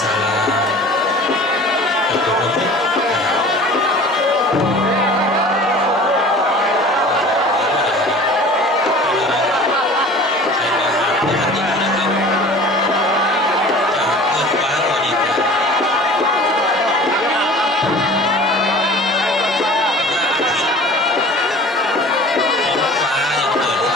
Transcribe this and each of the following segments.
ศาลาประตูระมุ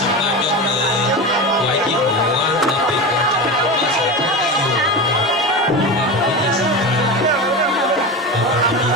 สามารถยกมือไว้ที่หัวและเป็นกำลังใจของที่สองที่อยู่นะครับว่าเป็นพิธีสำคัญในวันนี้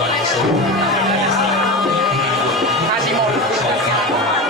วันศุกร์ที่4 มิถุนายน 2559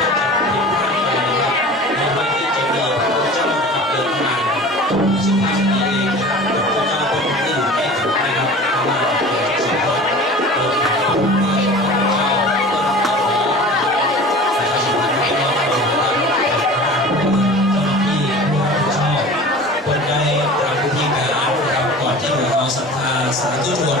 สาธุชน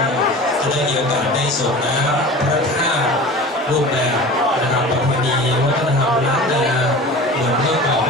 จะได้มีโอกาสได้ส่งน้ำพระธาตุรูปแบบนะครับประเพณีวัฒนธรรมล้านนาเหมือนเมื่อก่อน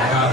นะครับ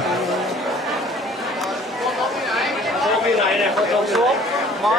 เนี่ยเขาตรงซุป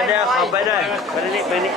เดี๋ยวเขาไปได้ไปนี่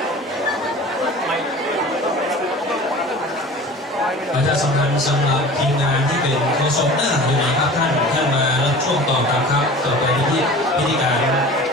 ประชาสัมพันธ์สำหรับทีมงานที่เป็นโคชเนอร์อยู่ไหนครับท่านมารับช่วงต่อครับต่อไปที่พิธีการ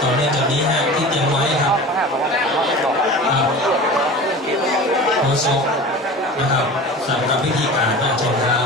ต่อเนื่องจากนี้ฮะที่เตรียมไว้ครับโคชนะครับสำหรับพิธีการเชิญครับ